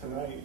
tonight,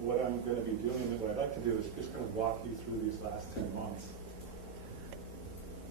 what I'm going to be doing, and what I'd like to do is just kind of walk you through these last 10 months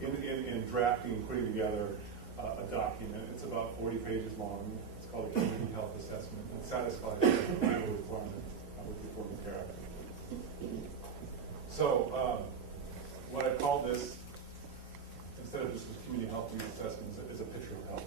in drafting and putting together a document. It's about 40 pages long. It's called a community health assessment. It satisfies the legal requirement with the Affordable Care Act. So what I call this, instead of just a community health needs assessment, is a picture of health.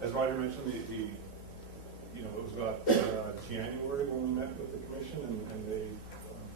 As Ryder mentioned, it was about January when we met with the commission, and they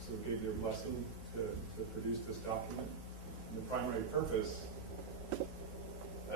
sort of gave their blessing to produce this document. And the primary purpose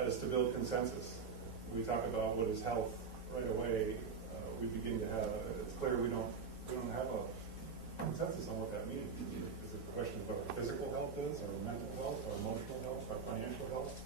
is to build consensus. We talk about what is health right away. We begin to have, it's clear we don't have a consensus on what that means. Is it a question of what our physical health is, our mental health, our emotional health, our financial health?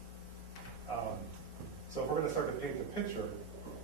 So if we're going to start to paint the picture,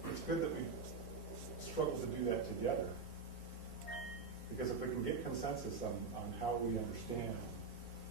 it's good that we struggle to do that together. Because if we can get consensus on how we understand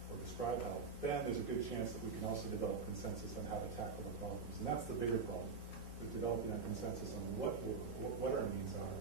or describe health, then there's a good chance that we can also develop consensus on how to tackle the problems. And that's the bigger problem, is developing a consensus on what our needs are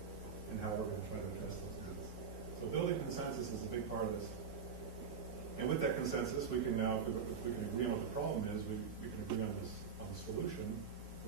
and how we're going to try to address those needs. So building consensus is a big part of this. And with that consensus, we can now, if we can agree on what the problem is, we can agree on the solution,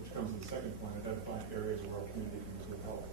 which comes to the second point, identifying areas where our community can use with help.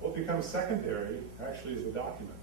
What becomes secondary actually is the document.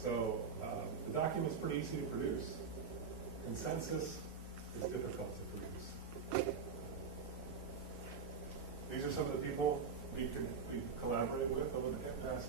So the document's pretty easy to produce. Consensus is difficult to produce. These are some of the people we collaborated with over the past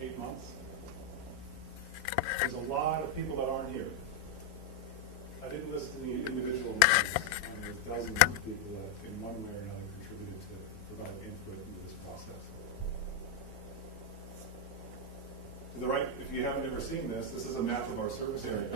8 months. There's a lot of people that aren't here. I didn't list any individual names. There's dozens of people that in one way or another contributed to provide input into this process. To the right, if you haven't ever seen this is a map of our service area.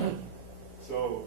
So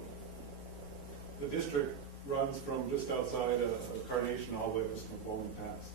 the district runs from just outside of Carnation all the way to Snoqualmie Pass.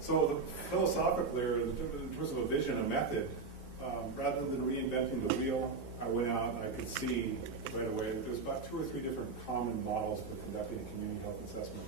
So philosophically, or in terms of a vision, a method, rather than reinventing the wheel, I went out and I could see right away that there's about 2 or 3 different common models for conducting a community health assessment.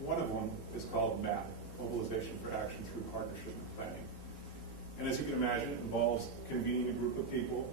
One of them is called MAP, Mobilization for Action Through Partnership and Planning. And as you can imagine, it involves convening a group of people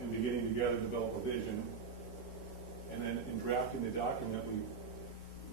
and beginning together to develop a vision. And then in drafting the document,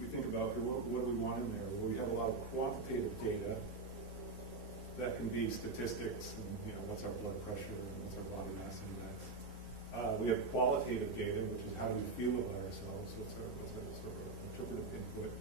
we think about what do we want in there. Well, we have a lot of quantitative data that can be statistics, and what's our blood pressure and what's our body mass index. We have qualitative data, which is how do we feel about ourselves, what's our sort of interpretive input.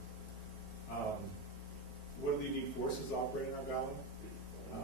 What are the unique forces operating our valley?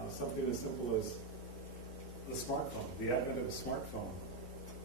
Something as simple as the smartphone. The advent of a smartphone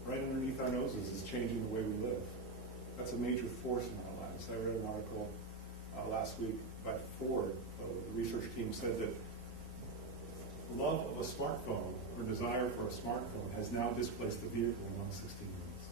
right underneath our noses is changing the way we live. That's a major force in our lives. I read an article last week by Ford. The research team said that love of a smartphone or desire for a smartphone has now displaced the vehicle among 16-year-olds.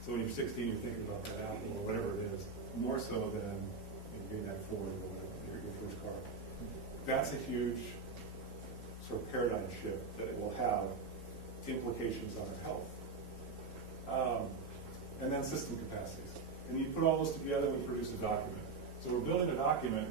So when you're 16, you're thinking about that Apple or whatever it is, more so than getting that Ford or whatever, your first car. That's a huge sort of paradigm shift that it will have implications on our health. And then system capacities. And you put all those together and we produce a document. So we're building a document,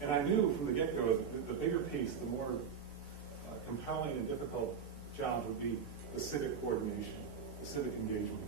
and I knew from the get-go that the bigger piece, the more compelling and difficult challenge would be the civic coordination, the civic engagement.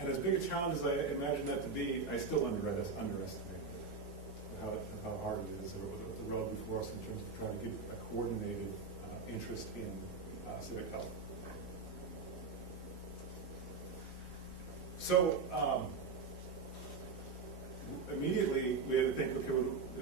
And as big a challenge as I imagine that to be, I still underestimate how hard it is, or the road before us in terms of trying to get a coordinated interest in civic health. So immediately we had to think, okay,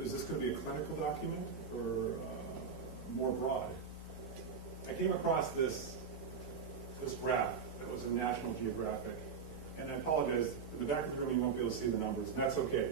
is this going to be a clinical document or more broad? I came across this graph that was in National Geographic, and I apologize, in the back of the room you won't be able to see the numbers, and that's okay,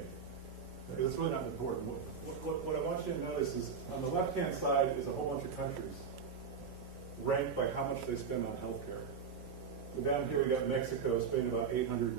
because it's really not important. What I want you to notice is on the left-hand side is a whole bunch of countries ranked by how much they spend on healthcare. So down here we got Mexico spending about $830.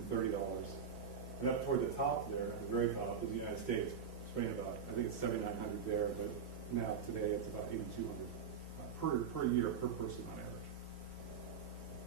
And up toward the top there, at the very top, is the United States, spending about, I think it's $7,900 there, but now today it's about $8,200. per year, per person on average.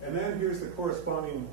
And then here's the corresponding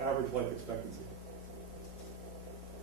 average life expectancy.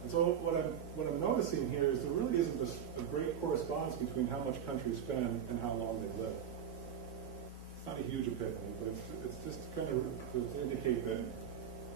And so what I'm noticing here is there really isn't a great correspondence between how much countries spend and how long they live. It's not a huge epiphany, but it's just kind of to indicate that,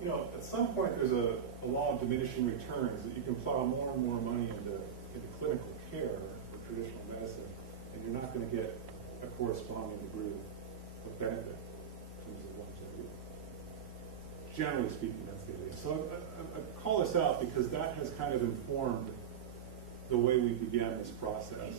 you know, at some point there's a law of diminishing returns, that you can plow more and more money into clinical care or traditional medicine, and you're not going to get a corresponding degree of benefit in terms of longevity. Generally speaking, that's the idea. So I call this out because that has kind of informed the way we began this process,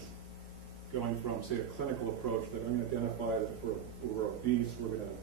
going from, say, a clinical approach that I'm going to identify that if we're obese, we're going to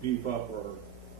beef up our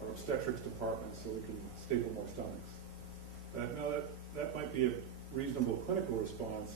obstetrics department so we can staple more stomachs. That might be a reasonable clinical response,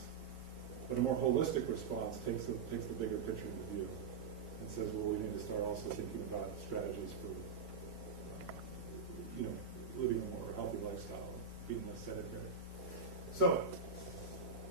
but a more holistic response takes the bigger picture into view and says, well, we need to start also thinking about strategies for, living a more healthy lifestyle, being less sedentary. So,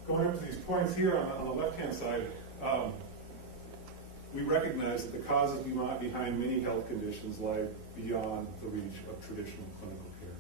going up to these points here on the left-hand side, we recognize that the causes behind many health conditions lie beyond the reach of traditional clinical care.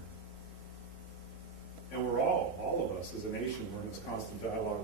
And we're all of us as a nation, we're in this constant dialogue,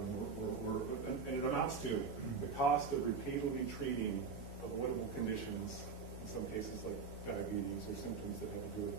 and it amounts to the cost of repeatedly treating avoidable conditions, in some cases like diabetes or symptoms that have to do with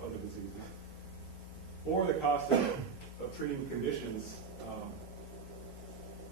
other diseases, or the cost of treating conditions,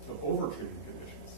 of over-treating conditions,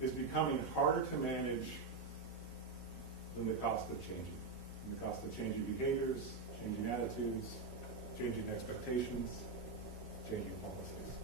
is becoming harder to manage than the cost of changing. And the cost of changing behaviors, changing attitudes, changing expectations, changing policies.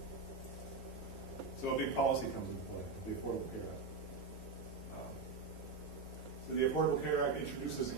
So a big policy comes into play, the Affordable Care Act. So the Affordable Care Act introduces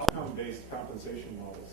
outcome-based compensation models.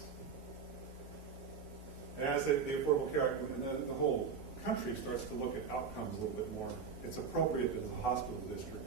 And as the Affordable Care Act and the whole country starts to look at outcomes a little bit more, it's appropriate that as a hospital district,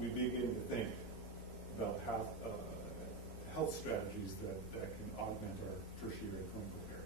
we begin to think about health strategies that can augment our tertiary clinical care.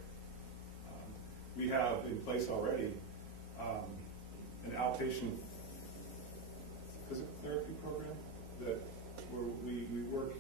We have in place already an outpatient physical therapy program where we work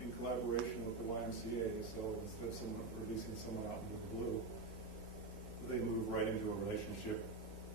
in collaboration with the YMCA. So instead of releasing someone out into the blue, they move right into a relationship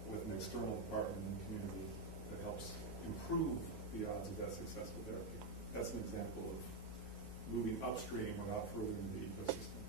with an external department in the community that helps improve the odds of that successful therapy. That's an example of moving upstream without furthering the ecosystem.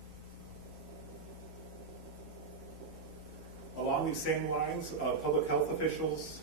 Along these same lines, public health officials,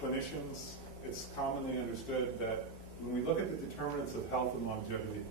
clinicians, it's commonly understood that when we look at the determinants of health and longevity,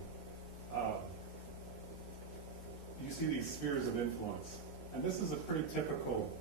you see these spheres of influence. And this is a pretty typical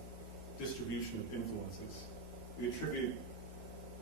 distribution of influences. We attribute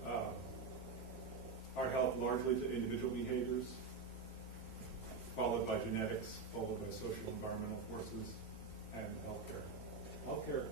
our health largely to individual behaviors, followed by genetics, followed by social and environmental forces, and healthcare. Healthcare,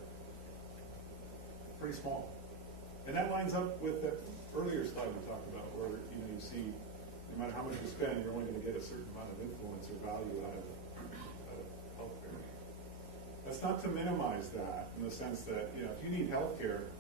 pretty small. And that lines up with that earlier slide we talked about, where you see no matter how much you spend, you're only going to get a certain amount of influence or value out of healthcare. That's not to minimize that in the sense that if you need healthcare,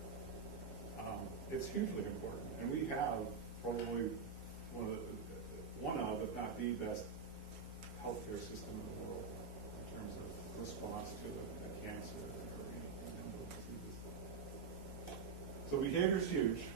it's hugely important, and we have probably one of, if not the best, healthcare system in the world in terms of response to a cancer or any number of diseases. So behavior is huge.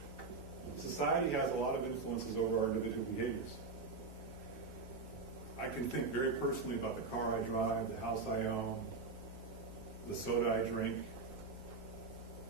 Society has a lot of influences over our individual behaviors. I can think very personally about the car I drive, the house I own, the soda I drink,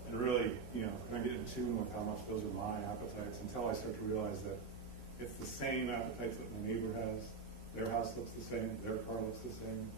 and really, can I get in tune with how much those are my appetites until I start to realize that it's the same appetites that my neighbor has. Their house looks the same, their car looks the same.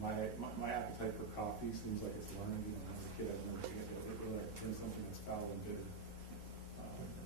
My appetite for coffee seems like it's learned. As a kid, I've never seen it really drink something that's foul and bitter.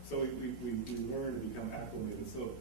So we learn to become acclimated. So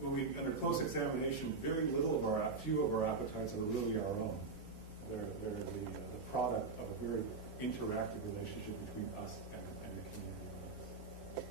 when under close examination, few of our appetites are really our own. They're the product of a very interactive relationship between us and the community.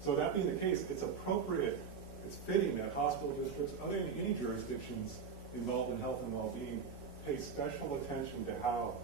So that being the case, it's appropriate, it's fitting that hospital districts, any jurisdictions involved in health and well-being, pay special attention to how,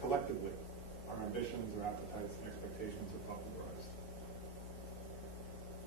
collectively, our appetites and expectations are popularized.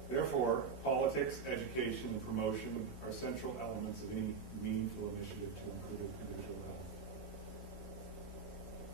Therefore, politics, education, and promotion are central elements of any meaningful initiative to improve individual health.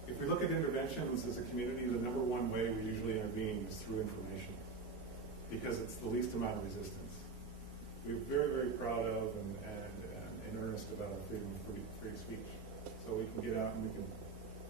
If we look at interventions as a community, the number one way we usually intervene is through information, because it's the least amount of resistance. We're very, very proud of and in earnest about our freedom of free speech. So we can get out and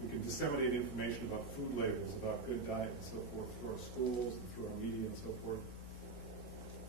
we can disseminate information about food labels, about good diet and so forth through our schools and through our media and so forth.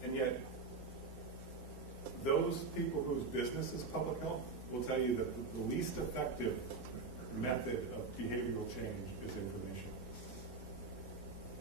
And yet, those people whose business is public health will tell you that the least effective method of behavioral change is information.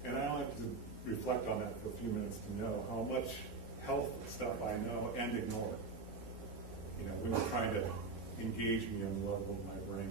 And I only have to reflect on that for a few minutes to know how much health stuff I know and ignore. When they're trying to engage me on the level of my brain.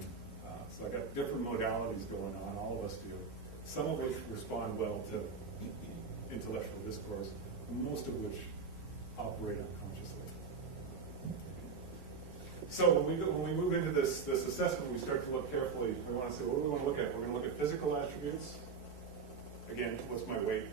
So I got different modalities going on, all of us do. Some of which respond well to intellectual discourse, most of which operate unconsciously. So when we move into this assessment, we start to look carefully. We want to say, what do we want to look at? We're going to look at physical attributes. Again, what's my weight?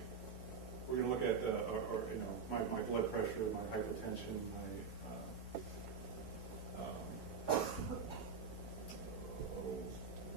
We're going to look at my blood pressure, my hypertension,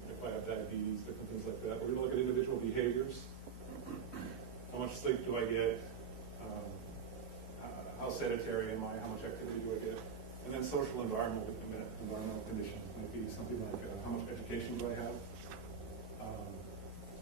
if I have diabetes, different things like that. We're going to look at individual behaviors. How much sleep do I get? How sedentary am I? How much activity do I get? And then social environmental conditions might be something like how much education do I have?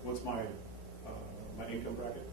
What's my income bracket?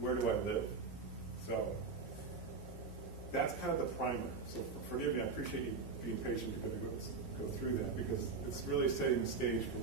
Where do I live? So that's kind of the primer. So forgive me, I appreciate you being patient to go through that, because it's really setting the stage for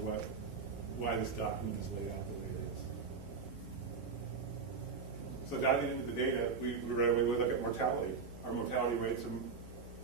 why this document is laid out the way it is. So diving into the data, we right away look at mortality. Our mortality rates are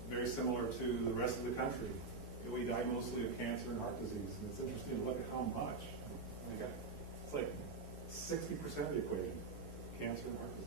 very similar to the rest of the country. We die mostly of cancer and heart disease, and it's interesting to look at how much. It's like 60% of the equation, cancer and heart disease.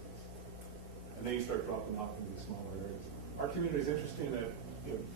And then you start dropping off into these smaller areas. Our community is interesting that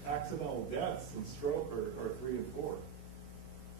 accidental deaths and stroke are 3 and 4.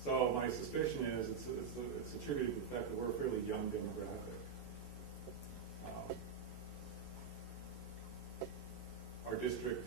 So my suspicion is it's attributed to the fact that we're a fairly young demographic. Our district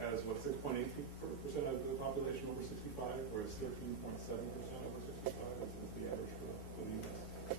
has 6.8% of the population over 65, whereas 13.7% over 65 is the average for the U.S.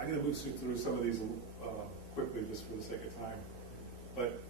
I'm going to move through some of these quickly just for the sake of time, but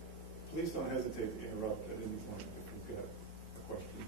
please don't hesitate to interrupt at any point if you've got a question.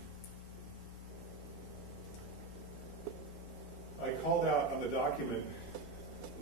I called out on the document,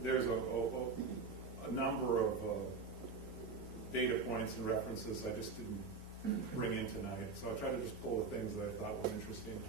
there's a number of data points and references I just didn't bring in tonight, so I tried to just pull the things that I thought were interesting.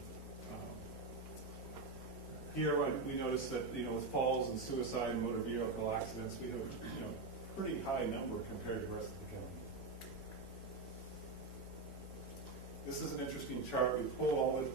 Here we noticed that with falls and suicide and motor vehicle accidents, we have a pretty high number compared to the rest of the county. This is an interesting chart. We pull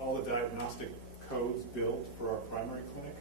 all the diagnostic codes built for our primary clinic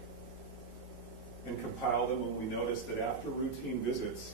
and compile them, and we noticed that after routine visits,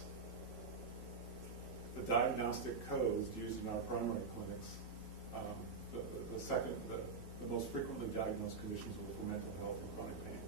the diagnostic codes used in our primary clinics, the most frequently diagnosed conditions were for mental health and chronic pain.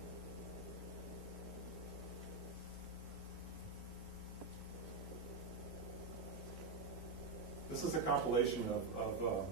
This is a compilation of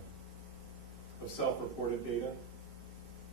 self-reported data.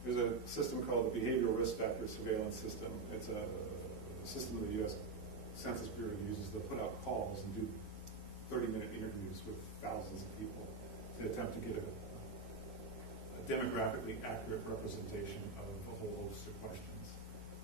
There's a system called the Behavioral Risk Factor Surveillance System. It's a system that the U.S. Census Bureau uses to put out calls and do 30-minute interviews with thousands of people to attempt to get a demographically accurate representation of a whole host of questions.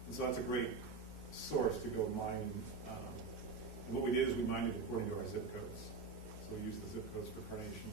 And so that's a great source to go mine. And what we did is we mined it according to our zip codes. So we used the zip codes for Carnation,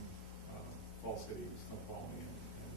Fall City, Snoqualmie, and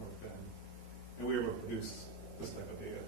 North Bend. And we were able to produce this type of data.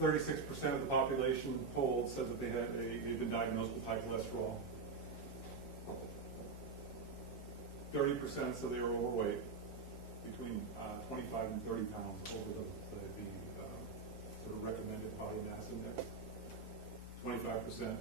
36% of the population polled said that they'd been diagnosed with high cholesterol. 30% said they were overweight, between 25 and 30 pounds over the sort of recommended body mass index. 25%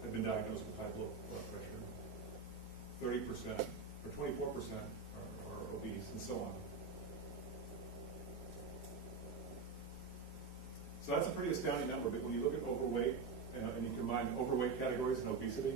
had been diagnosed with high blood pressure. 30% or 24% are and so on. So that's a pretty astounding number, but when you look at overweight, and you combine overweight categories and obesity,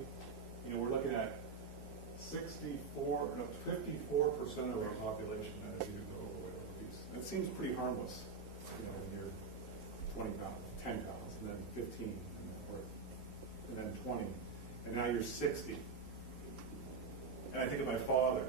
you know, we're looking at 54% of our population that is either overweight or obese. That seems pretty harmless, you know, when you're 20 pounds, 10 pounds, and then 15, and then 20, and now you're 60. And I think of my father,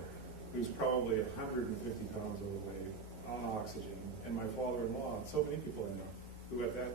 who's probably 150 pounds overweight, on oxygen, and my father-in-law, and so many people I know, who at that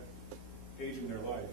age in their life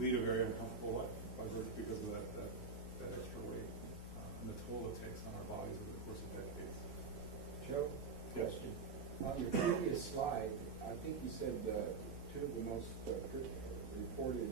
lead a very uncomfortable life because of that extra weight and the toll it takes on our bodies over the course of decades. Joe? Yes. On your previous slide, I think you said two of the most reported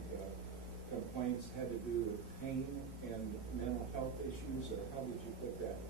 complaints had to do with pain and mental health issues, or how did you put that?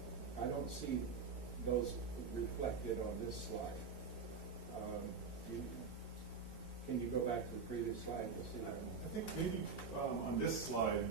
I don't see those reflected on this slide. Can you go back to the previous slide to see that? I think maybe on this slide,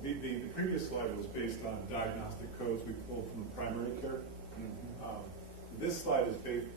the previous slide was based on diagnostic codes we pulled from primary care. Mm-hmm. This slide is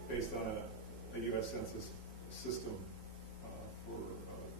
based on a U.S. Census system for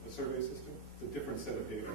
the survey system. It's a different set of data.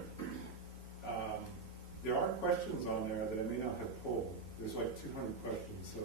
There are questions on there that I may not have pulled. There's like 200 questions, so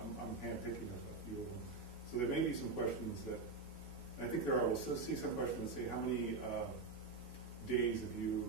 I'm handpicking a few of them. So there may be some questions that, and I think there are, we'll see some questions that say, how many days have you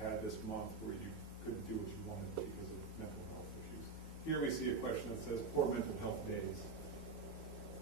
had this month where you couldn't do what you wanted because of mental health issues? Here we see a question that says, poor mental health days.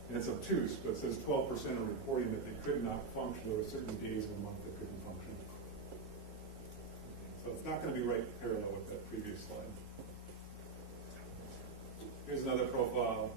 And it's obtuse, but it says 12% are reporting that they could not function. There were certain days in a month that couldn't function. So it's not going to be right parallel with that previous slide. Here's another profile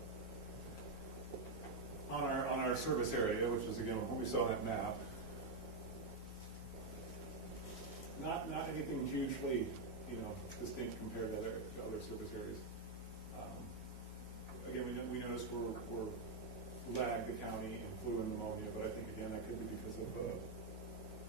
on our service area, which is again what we saw on that map. Not anything hugely, distinct compared to other service areas. Again, we noticed we're lagged the county in flu and pneumonia, but I think again that could be because of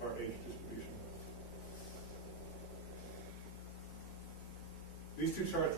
our age distribution. These two charts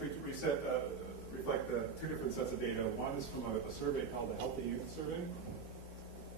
reflect two different sets of data. One is from a survey called the Healthy Youth Survey.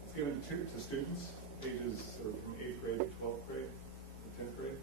It's given to students, ages from 8th grade to 12th grade, or 10th grade.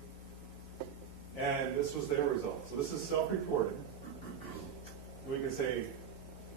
And this was their result. So this is self-reported. We can say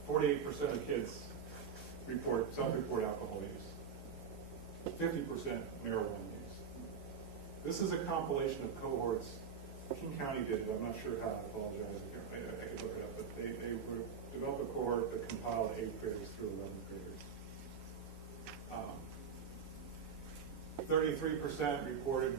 48% of kids self-report alcohol use, 50% marijuana use. This is a compilation of cohorts. King County did it. I'm not sure how. I apologize. I could look it up, but they developed a cohort that compiled 8th graders through 11th graders. 33% reported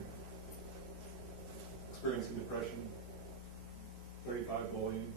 experiencing depression. 35% bullying.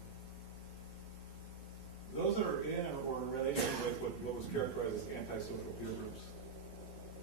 Those are in or in relation with what was characterized as antisocial peer groups.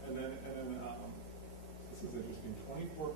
And then this is interesting. 24%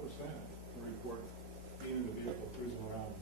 can report being in the vehicle cruising around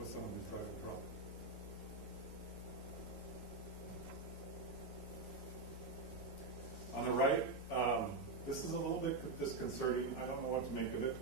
with someone who's driving trouble. On the right, this is a little bit disconcerting. I don't know what to make of it.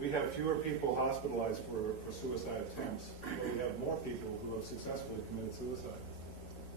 We have fewer people hospitalized for suicide attempts, but we have more people who have successfully committed suicide,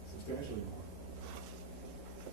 substantially more.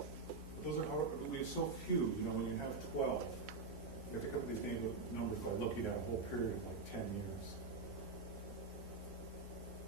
But those are hard. We have so few. When you have 12, you have to come up with these numbers by looking at a whole period of like 10 years,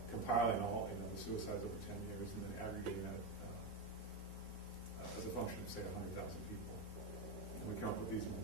compiling all the suicides over 10 years, and then aggregating that as a function of say 100,000 people, and we come up with these numbers.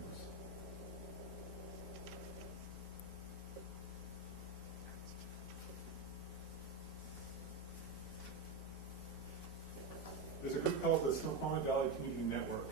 There's a group called the Snoqualmie Valley Community Network,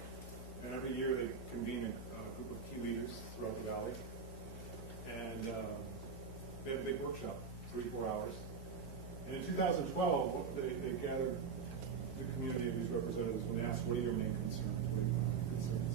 and every year they convene a group of key leaders throughout the valley, and they have a big workshop, 3-4 hours. And in 2012, they gathered the community of these representatives when they asked, what are your main concerns? What are your main concerns?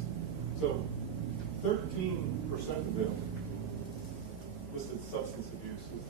So 13% of them listed substance abuse as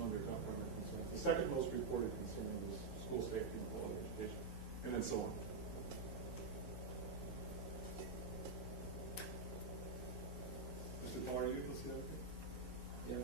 one of their top primary concerns. The second most reported concern was school safety and quality education, and then so on. Mr. Paul, are you able to see that? Yeah.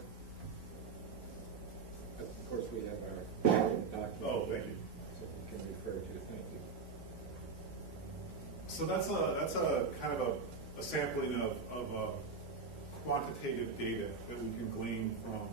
So that's a kind of a sampling of quantitative data that we can glean from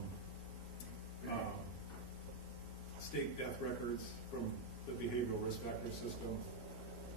state death records, from the behavioral risk factor system,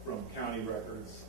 from county records,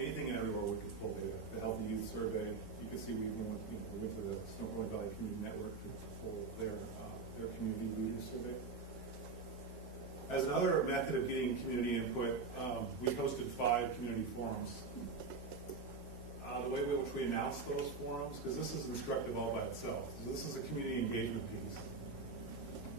anything and everywhere we can pull data. The Healthy Youth Survey, you can see we went to the Snoqualmie Valley Community Network to pull their community leaders survey. As another method of getting community input, we hosted 5 community forums. The way in which we announced those forums, because this is instructive all by itself. So this is a community engagement piece.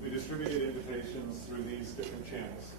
We distributed invitations through these different channels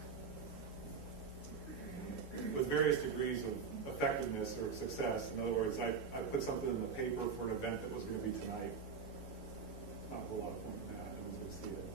with various degrees of effectiveness or success. In other words, I put something in the paper for an event that was going to be tonight. Not a whole lot of point in that, no one's going to see it.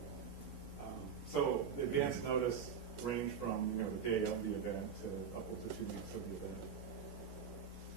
So the advance notice ranged from the day of the event to upwards of 2 weeks of the event.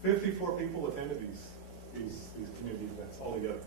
54 people attended these community events altogether.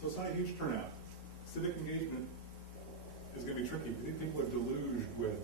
So it's not a huge turnout. Civic engagement is going to be tricky because people are deluged with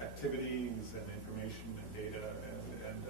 activities and information and data, and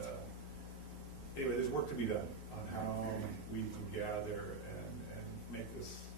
anyway, there's work to be done on how we can gather and make this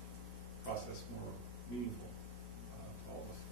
process more meaningful to all of us.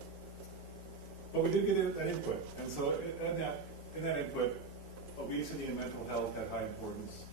But we did get that input, and so in that input, obesity and mental health had high importance.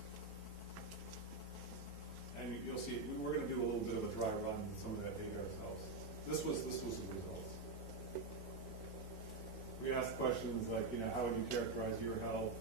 And you'll see, we're going to do a little bit of a dry run with some of that data ourselves. This was the results. We asked questions like, how would you characterize your health?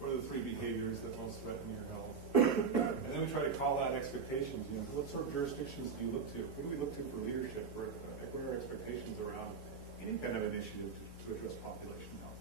What are the 3 behaviors that most threaten your health? And then we try to call out expectations. What sort of jurisdictions do you look to? Who do we look to for leadership? What are our expectations around any kind of initiative to address population health?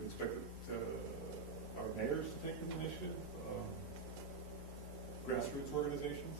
We expect our mayors to take this initiative, grassroots organizations.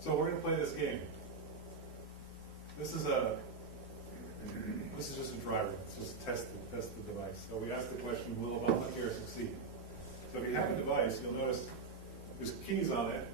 So we're going to play this game. This is just a dry run. It's just a test the device. So we ask the question, will Obamacare succeed? So if you have a device, you'll notice there's keys on it.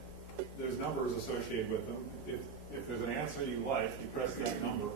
There's numbers associated with them. If there's an answer you like, you press that number.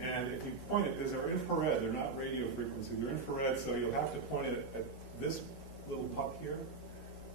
And if you point it, they're infrared, they're not radio frequency, they're infrared, so you'll have to point it at this little puck here,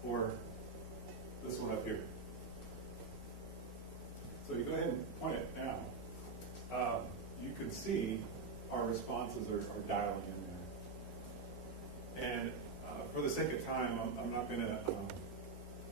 or this one up here. So you go ahead and point it now. You can see our responses are dialing in there. And for the sake of time, I'm not going to,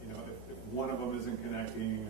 if one of them isn't connecting,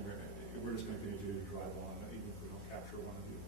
we're just going to continue to drive on, even if we don't capture one of you.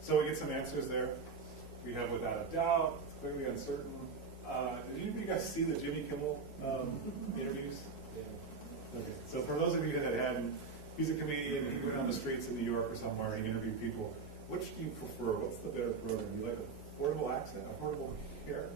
So we get some answers there. We have without a doubt, it's clearly uncertain. Did you guys see the Jimmy Kimmel interviews? Yeah. Okay. So for those of you that hadn't, he's a comedian. He went on the streets in New York or somewhere and he interviewed people. Which do you prefer? What's the better program? You like affordable access, affordable care?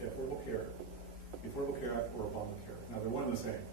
Yeah, Affordable Care Act or Obamacare. Now they're one and the same.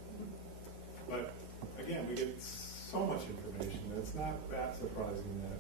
But again, we get so much information that it's not that surprising that,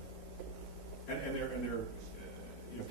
and they're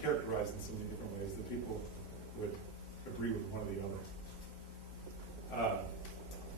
characterized in so many different ways that people would agree with one or the other.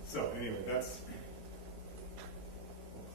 So anyway, we'll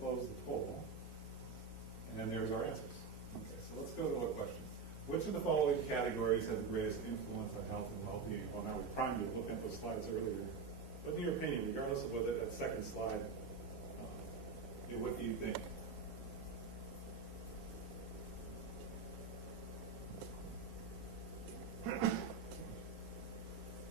close the poll, and then there's our answers. Okay, so let's go to a question. Which of the following categories has the greatest influence on health and well-being? Well, now we primed you looking at those slides earlier. But in your opinion, regardless of whether that second slide, what do you think?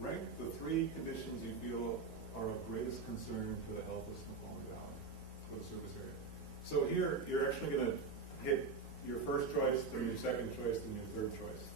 Rank the 3 conditions you feel are of greatest concern to the health of Snoqualmie Valley, for the service area. So here, you're actually going to hit your first choice, then your second choice, then your third choice.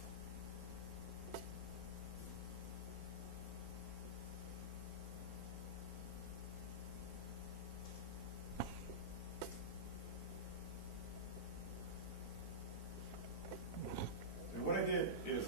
And what I did is,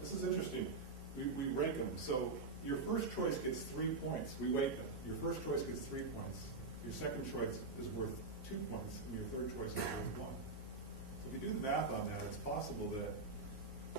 this is interesting. We rank them. So your first choice gets 3 points. We weight them. Your first choice gets 3 points. your second choice is worth 2 points, and your third choice is worth 1. So if you do the math on that, it's possible that,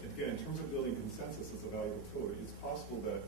again, in terms of building consensus, it's a valuable tool. It's possible that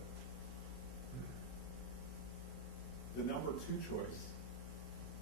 the number 2 choice,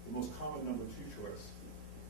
the most common number 2 choice,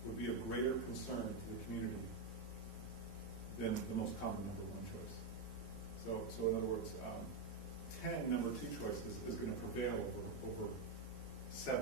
would be of greater concern to the community than the most common number 1 choice. So in other words, 10 number 2 choices is going to prevail over 7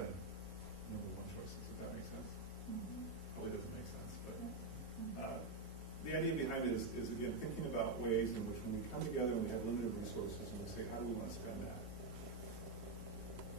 number 1 choices, if that makes sense. Probably doesn't make sense, but the idea behind it is again, thinking about ways in which when we come together and we have limited resources and we say, how do we want to spend that?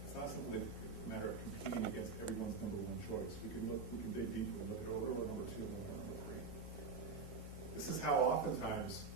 It's not simply a matter of competing against everyone's number 1 choice. We can dig deeper and look at order number 2 and order number 3. This is how oftentimes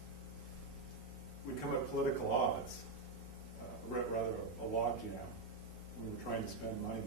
we come at political odds, rather a log jam, when we're trying to spend money.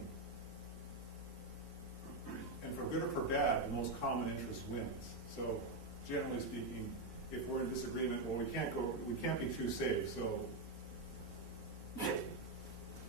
And for good or for bad, the most common interest wins. So generally speaking, if we're in disagreement, well, we can't be too safe, so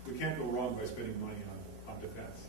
we can't go wrong by spending money on defense.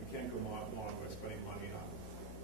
We can't go wrong by spending money on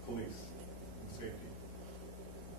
police and safety.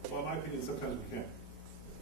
Well, in my opinion, sometimes we can.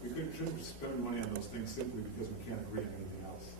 We shouldn't just spend money on those things simply because we can't agree on anything else.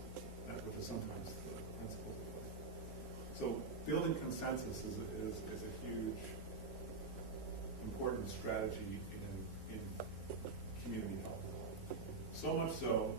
That's which is sometimes the principles of play. So building consensus is a huge, important strategy in community health. So much so,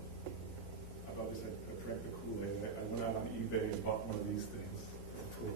I've obviously I drank the Kool-Aid. I went out on eBay and bought one of these things. Cool.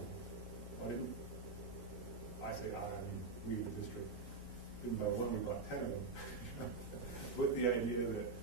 I mean we, the district, didn't buy one, we bought 10 of them. With the idea that,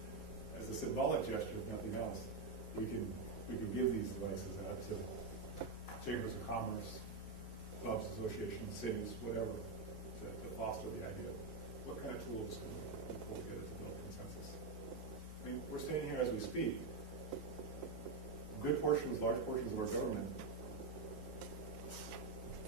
as a symbolic gesture, if nothing else, we can give these devices out to chambers of commerce, clubs, associations, cities, whatever, to foster the idea of what kind of tools can we pull together to build consensus. I mean, we're standing here as we speak. Large portions of our government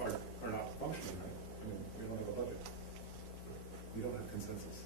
are not functioning, right? I mean, we don't have a budget. We don't have consensus.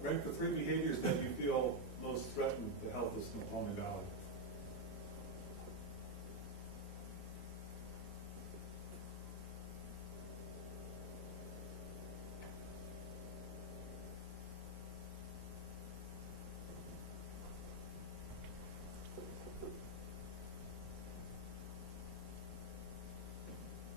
Rank the 3 behaviors that you feel most threaten the health of Snoqualmie Valley.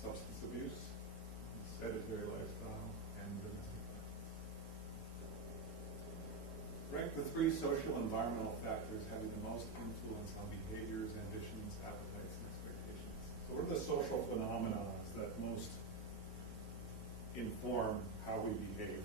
Substance abuse, sedentary lifestyle, and domestic violence. Rank the 3 social and environmental factors having the most influence on behaviors, ambitions, appetites, and expectations. So what are the social phenomena that most inform how we behave?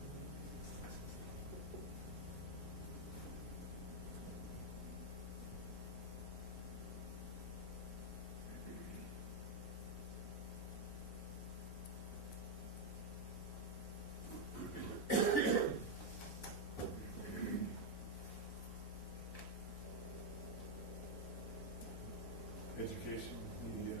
Education, media,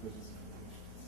religious affiliations.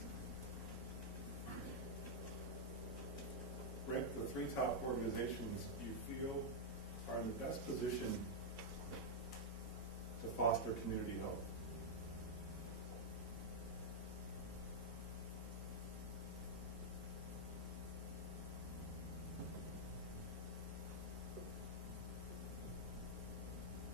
Rank the 3 top organizations you feel are in the best position to foster community health.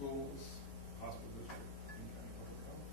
Schools, hospital district, and county public health.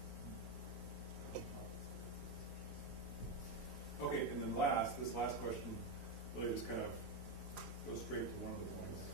Okay, and then just kind of go straight to one of the points.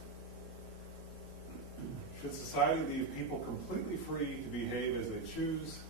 Should society leave people completely free to behave as they choose,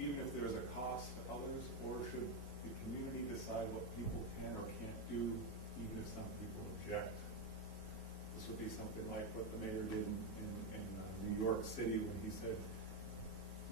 even if there is a cost to others, or should the community decide what people can or can't do, even if some people object? This would be something like what the mayor did in New York City when he said,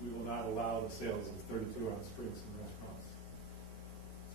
we will not allow the sales of 32-ounce drinks in restaurants.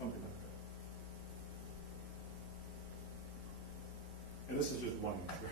Something like that. And this is just one answer.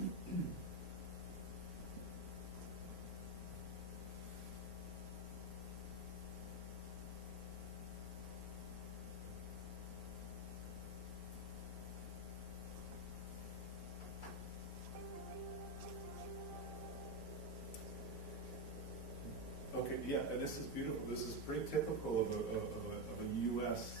Okay, yeah, and this is beautiful. This is pretty typical of a U.S.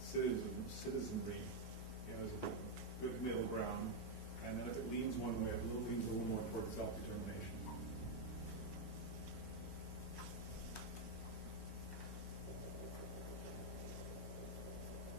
citizenry. You know, there's a good middle ground, and then if it leans one way, it leans a little more towards self-determination.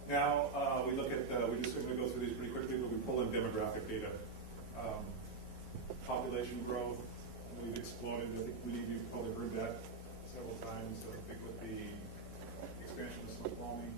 Now, we look at, we're going to go through these pretty quickly, but we pull in demographic data. Population growth, we've exploded. I think many of you have probably heard that several times. I think with the expansion of Snoqualmie,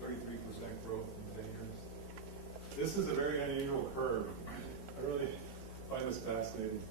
33% growth in 10 years. This is a very unusual curve. I really find this fascinating.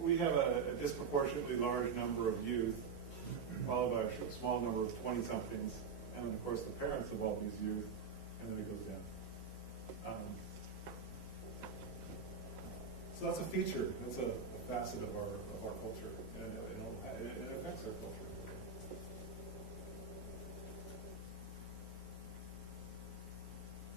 We have a disproportionately large number of youth, followed by a small number of 20-somethings, and then of course the parents of all these youth, and then it goes down. So that's a feature. That's a facet of our culture, and it affects our culture.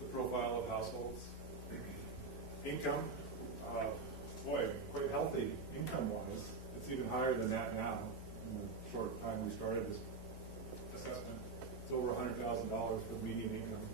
The profile of households, income. Boy, quite healthy income-wise. It's even higher than that now. In the short time we started this assessment, it's over $100,000 for the median income.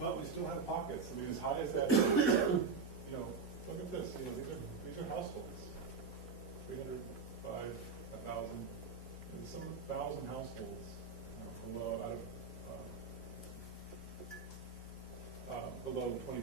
But we still have pockets. I mean, as high as that is, you know, look at this. You know, these are households. 300, 5, 1,000. Some 1,000 households below below $24,000.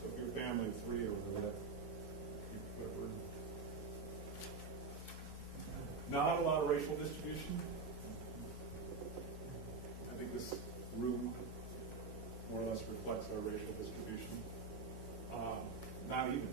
So if your family of 3 or whatever, not a lot of racial distribution. I think this room more or less reflects our racial distribution. Not even.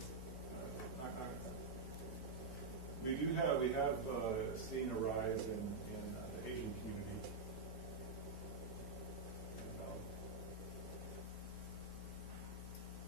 We have seen a rise in the Asian community.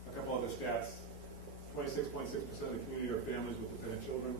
A couple other stats. 26.6% of the community are families with dependent children.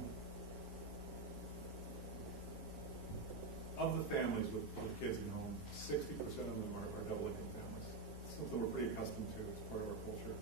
Of the families with kids at home, 60% of them are double income families. Something we're pretty accustomed to as part of our culture.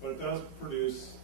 But it does produce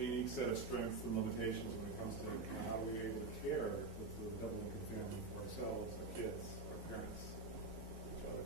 a unique set of strengths and limitations when it comes to how we're able to care with the double income family for ourselves, our kids, our parents, each other.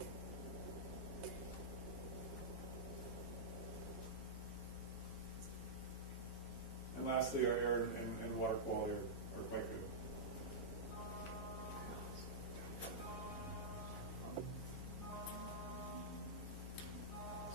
And lastly, our air and water quality are quite good.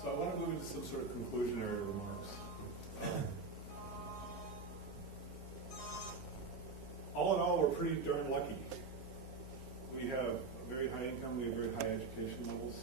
So I want to move into some sort of conclusionary remarks. All in all, we're pretty darn lucky. We have a very high income, we have very high education levels.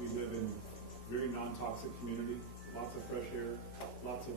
We live in a very non-toxic community, lots of fresh air, lots of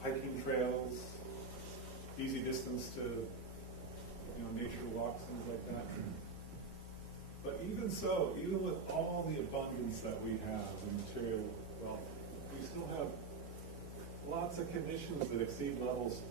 hiking trails, easy distance to nature walks, things like that. But even so, even with all the abundance that we have in material wealth, we still have lots of conditions that exceed levels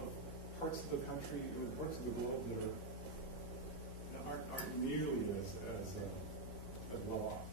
of parts of the country or parts of the globe that aren't nearly as well off.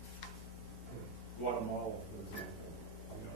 Guatemala, for example,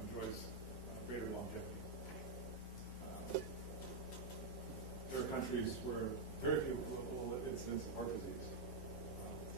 enjoys greater longevity. There are countries where very few low incidence of heart disease.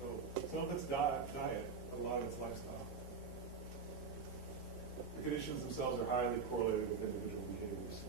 So some of it's diet, a lot of it's lifestyle. conditions themselves are highly correlated with individual behaviors.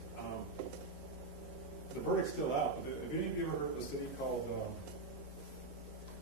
The verdict's still out. Have any of you ever heard of a city called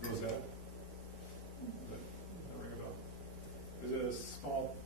Rosetta? There's a small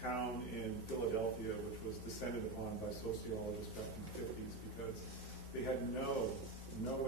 town in Philadelphia which was descended upon by sociologists back in the 50s because they had no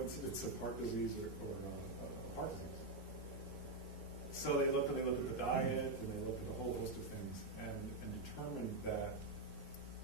incidence of heart disease or heart disease. So they looked at the diet and they looked at a whole host of things and determined that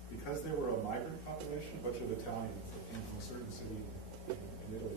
because they were a migrant population, a bunch of Italians that came from a certain city in Italy,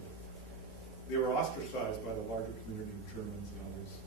they were ostracized by the larger community of Germans and others.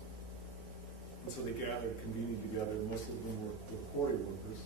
And so they gathered, convening together. Most of them were quarry workers.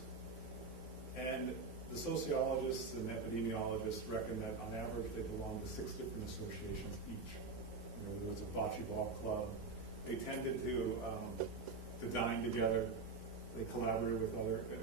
And the sociologists and epidemiologists reckon that on average they belonged to 6 different associations each. There was a bocce ball club. They tended to dine together. They collaborated with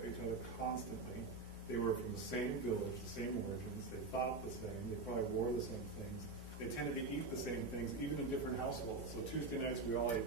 each other constantly. They were from the same village, the same origins. They thought the same. They probably wore the same things. They tended to eat the same things, even in different households. So Tuesday nights we all ate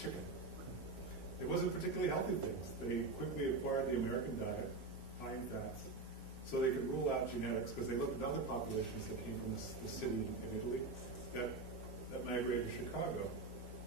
chicken. It wasn't particularly healthy things. They quickly acquired the American diet, high in fats, so they could rule out genetics because they looked at other populations that came from the city in Italy that migrated to Chicago.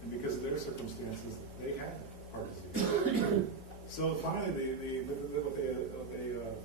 And because of their circumstances, they had heart disease. So finally, what they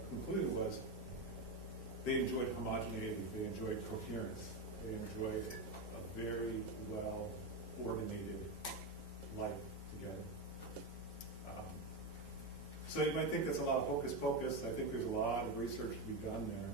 concluded was they enjoyed homogeneity, they enjoyed coherence, they enjoyed a very well-ordinated life together. So you might think that's a lot of hocus pocus. I think there's a lot of research to be done there.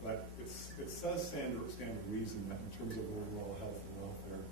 But it does stand to reason that in terms of overall health and welfare,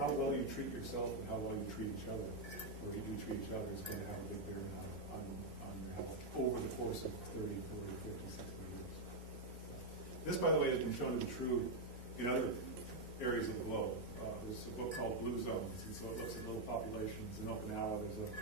how well you treat yourself and how well you treat each other, or you do treat each other, is going to have a big bearing on your health over the course of 30, 40, 50, 60 years. This, by the way, has been shown to be true in other areas of the globe. There's a book called Blue Zones, and so it looks at little populations. In Okinawa, there's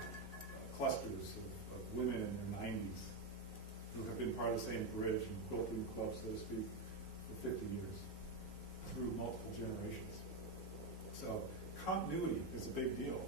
clusters of women in their 90s who have been part of the same bridge and quilting club, so to speak, for 50 years, through multiple generations. So continuity is a big deal.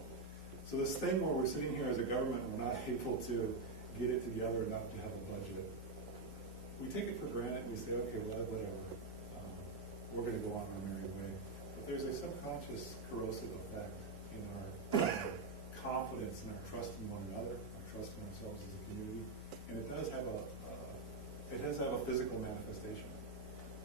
So this thing where we're sitting here as a government, we're not able to get it together enough to have a budget. We take it for granted and we say, okay, well, whatever. We're going to go on our merry way. But there's a subconscious corrosive effect in our confidence and our trust in one another, our trust in ourselves as a community. And it does have a physical manifestation.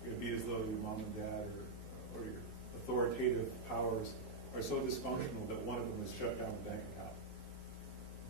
It would be as though your mom and dad or your authoritative powers are so dysfunctional that one of them has shut down the bank account.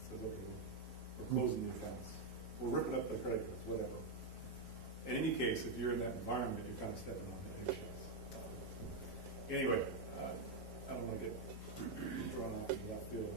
It says, okay, we're closing the accounts. We're ripping up the credit cards, whatever. In any case, if you're in that environment, you're kind of stepping on the eggshells. Anyway, I don't want to get drawn off into that field.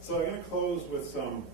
So I'm going to close with some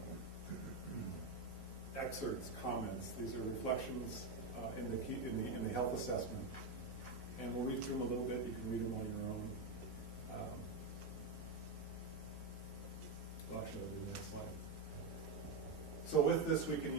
excerpts, comments. These are reflections in the health assessment. And we'll read through them a little bit. You can read them on your own. Well, actually, I'll do the next slide. So with this, we can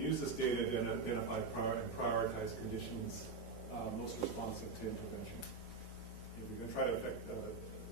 use this data to identify and prioritize conditions most responsive to intervention. If you're going to try to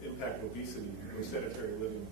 impact obesity or sedentary living,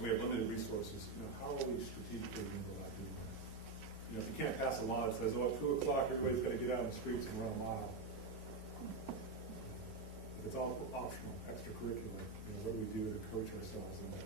we have limited resources. How are we strategically going to go about doing that? If you can't pass a law that says, at 2 o'clock, everybody's got to get out in the streets and run a mile. If it's all optional, extracurricular, what do we do to coach ourselves in a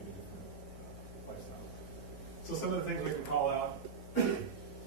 different lifestyle? So some of the things we can call out, we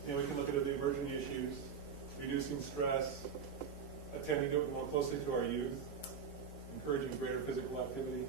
can look at the emerging issues, reducing stress, attending more closely to our youth, encouraging greater physical activity,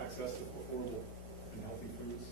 access to affordable and healthy foods.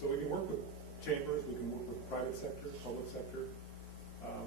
So we can work with chambers, we can work with private sector, public sector,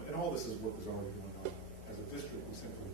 and all this work is already going on. As a district, we simply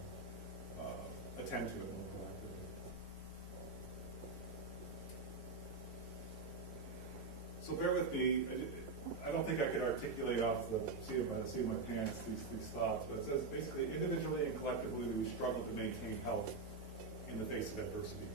attend to it more proactively. So bear with me. I don't think I could articulate off the seat of my pants these thoughts, but it says basically individually and collectively we struggle to maintain health in the face of adversity.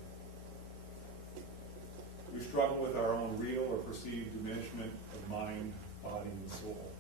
We struggle with our own real or perceived diminishment of mind, body, and soul.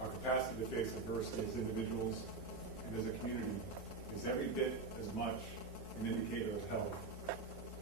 Our capacity to face adversity as individuals and as a community is every bit as much an indicator of health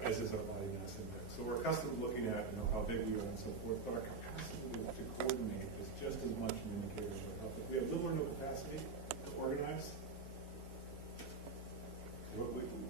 as is our body mass index. So we're accustomed to looking at, how big we are and so forth, but our capacity to coordinate is just as much an indicator of our health. If we have little or no capacity to organize,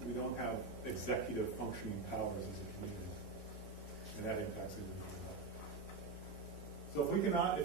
we don't have executive functioning powers as a community, and that impacts it. So if we cannot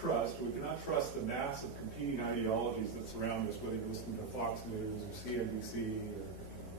trust the mass of competing ideologies that surround us, whether you listen to Fox News or CNBC or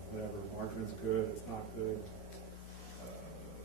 whatever, margarine's good, it's not good,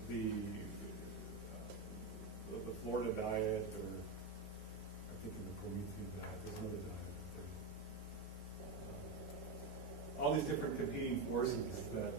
the Florida diet, or I'm thinking the Promethean diet, there's another diet out there. All these different competing forces that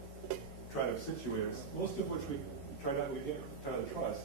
try to situate us, most of which we can't try to trust.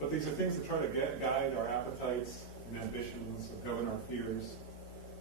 But these are things that try to guide our appetites and ambitions, and govern our fears.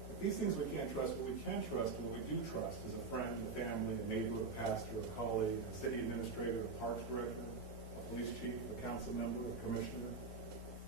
But these things we can't trust. What we can trust, and what we do trust, is a friend, a family, a neighbor, a pastor, a colleague, a city administrator, a parks director, a police chief, a council member, a commissioner,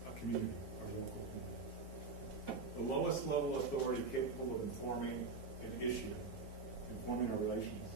a community, our local community. The lowest level authority capable of informing an issue, informing our relations,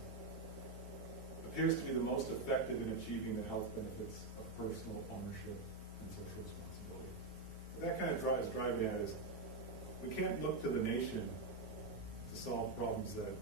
appears to be the most effective in achieving the health benefits of personal ownership and social responsibility. What that kind of is driving at is we can't look to the nation to solve problems that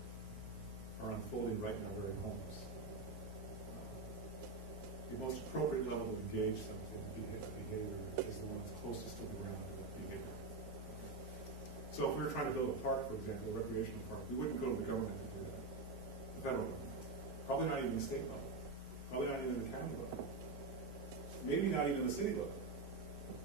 are unfolding right in our very homes. The most appropriate level to engage something, behavior, is the one that's closest to the ground of that behavior. So if we were trying to build a park, for example, a recreational park, we wouldn't go to the government to do that. The federal government. Probably not even the state level. Probably not even the county level. Maybe not even the city level.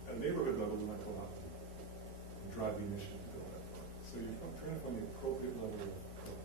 At a neighborhood level, we might go out and drive the initiative to build that park. So you're trying to find the appropriate level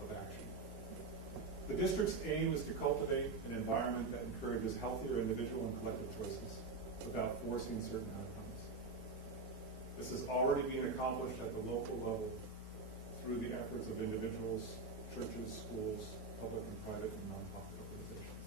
of action. The district's aim is to cultivate an environment that encourages healthier individual and collective choices without forcing certain outcomes. This is already being accomplished at the local level through the efforts of individuals, churches, schools, public and private and nonprofit organizations.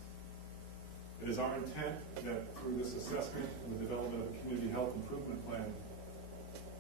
It is our intent that through this assessment and the development of a community health improvement plan,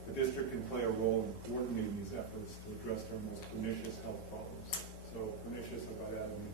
the district can play a role in coordinating these efforts to address our most pernicious health problems. So pernicious, by that I mean,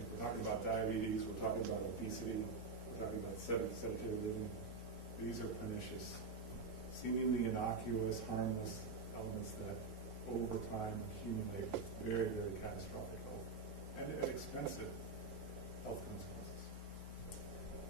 if we're talking about diabetes, we're talking about obesity, we're talking about sedentary living. These are pernicious, seemingly innocuous, harmless elements that over time accumulate very, very catastrophic health and expensive health consequences.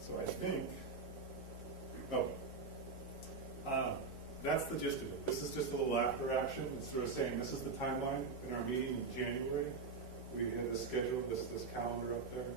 So I think, that's the gist of it. This is just a little after action. It's sort of saying this is the timeline in our meeting in January. We had this schedule, this calendar up there.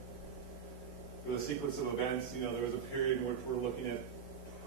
For the sequence of events, there was a period in which we're looking at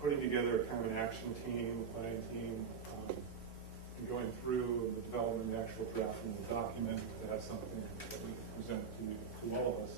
putting together kind of an action team, a planning team, and going through the development and the actual drafting of the document to have something that we can present to all of us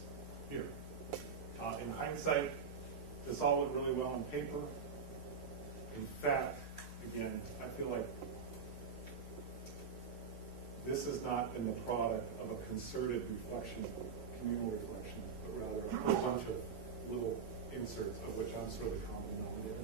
here. In hindsight, this all went really well on paper. In fact, again, I feel like this has not been the product of a concerted reflection, communal reflection, but rather a whole bunch of little inserts, of which I'm sort of the common denominator.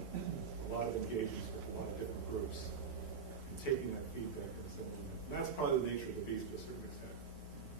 A lot of engagements with a lot of different groups, and taking that feedback and sending it. And that's probably the nature of the beast to a certain extent.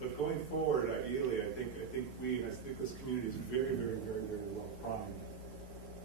But going forward, ideally, I think this community is very, very, very, very well primed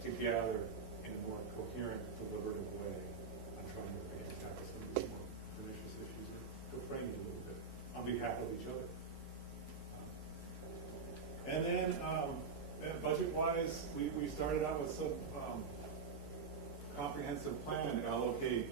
to gather in a more coherent, deliberative way on trying to tackle some of these more pernicious issues and to frame it a little bit on behalf of each other. And then budget-wise, we started out with some comprehensive plan to allocate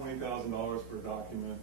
$20,000 per document,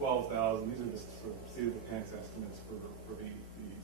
$12,000. These are just sort of seat of the pants estimates for the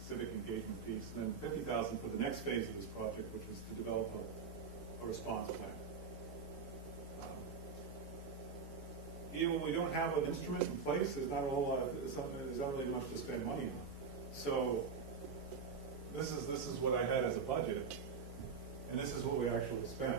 civic engagement piece, and then $50,000 for the next phase of this project, which was to develop a response plan. Even when we don't have an instrument in place, there's not a whole lot. There's not really much to spend money on. So this is what I had as a budget, and this is what we actually spent.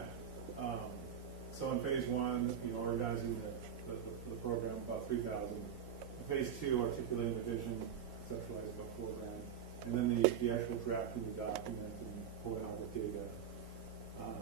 So in phase one, organizing the program, about $3,000. Phase two, articulating the vision, conceptualizing about $4,000. And then the actual drafting the document and pulling out the data,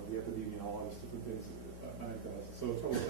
the epidemiologists, different things, about $9,000. So a total of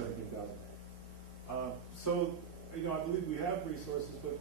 $17,000. I believe we have resources, but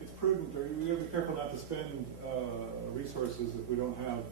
it's prudent, or we gotta be careful not to spend resources if we don't have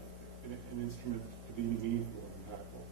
an instrument to be meaningful and impactful.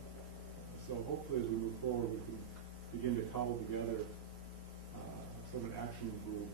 So hopefully as we move forward, we can begin to cobble together sort of an action group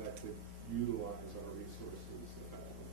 that could utilize our resources effectively.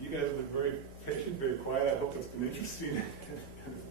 You guys have been very patient, very quiet. I hope it's been interesting.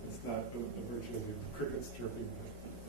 It's not the virtue of the crickets chirping.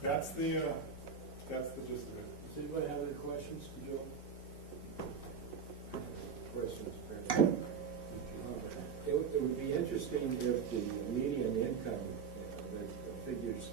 That's the gist of it. Does anybody have any questions for Joe? Questions, Brent? It would be interesting if the median income, the figures,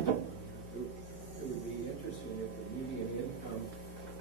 it would be interesting if the median income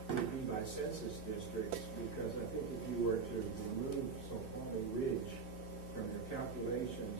would be by census districts, because I think if you were to remove Snoqualmie Ridge from your calculations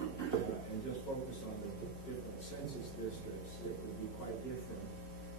and just focus on the different census districts, it would be quite different.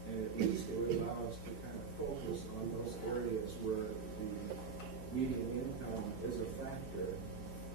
And at least it would allow us to kind of focus on those areas where the median income is a factor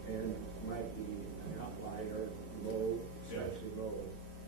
and might be an outlier, low, especially low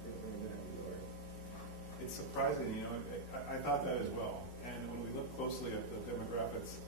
in that regard. It's surprising, I thought that as well. And when we look closely at the demographics,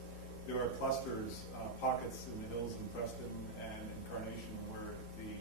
there are clusters, pockets in the hills in Preston and Incarnation where the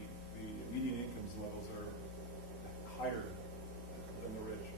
median incomes levels are higher than the ridge.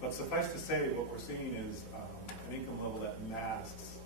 But suffice to say, what we're seeing is an income level that masks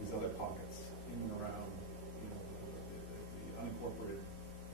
these other pockets in and around, the unincorporated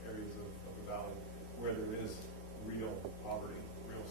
areas of the valley where there is real poverty, real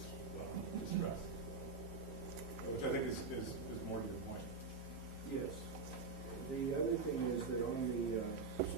distress, which I think is more to the point. Yes. The other thing is that on the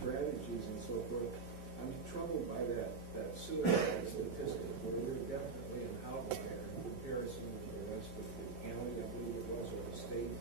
strategies and so forth, I'm troubled by that suicide statistic, where we're definitely an outlier in comparison with the rest of the county, I believe it was, or the state.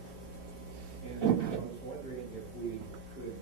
And I was wondering if we could,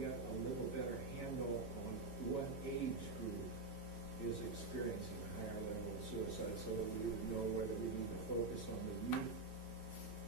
get a little better handle on what age group is experiencing a higher level of suicide, so that we would know whether we need to focus on the youth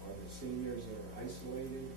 or the seniors that are isolated,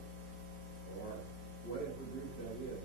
or whatever group that is,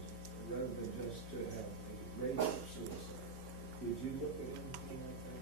rather than just to have a rate of suicide. Did you look at anything like that?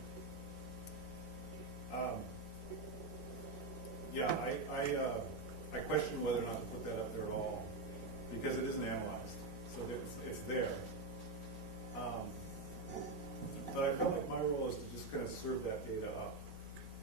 I question whether or not to put that up there at all, because it isn't analyzed, so it's there. But I feel like my role is to just kind of serve that data up,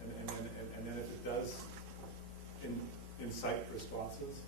and then if it does incite responses,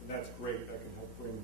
then that's great. That can help bring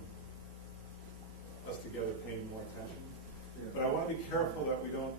us together, paying more attention. Yeah. But I want to be careful that we don't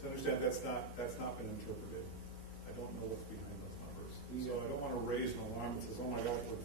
to understand that's not been interpreted. I don't know what's behind those numbers, so I don't want to raise an alarm that says, "Oh my gosh, we're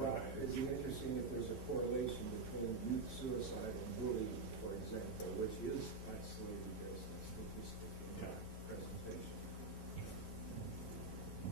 Well, dying." it'd be interesting if there's a correlation between youth suicide and bullying, for example, which is isolated as a statistic in Yeah. the presentation.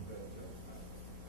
But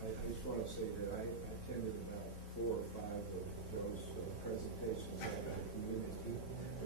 I just want to say that I attended about 4 or 5 of those presentations at the community,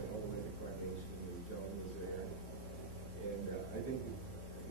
all the way to Carnation, and Joan was there. And I think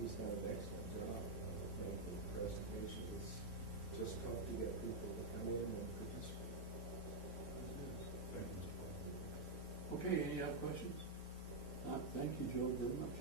he's done an excellent job making the presentation. It's just tough to get people to come in and participate. Thank you. Okay, any other questions? Thank you, Joe, very much.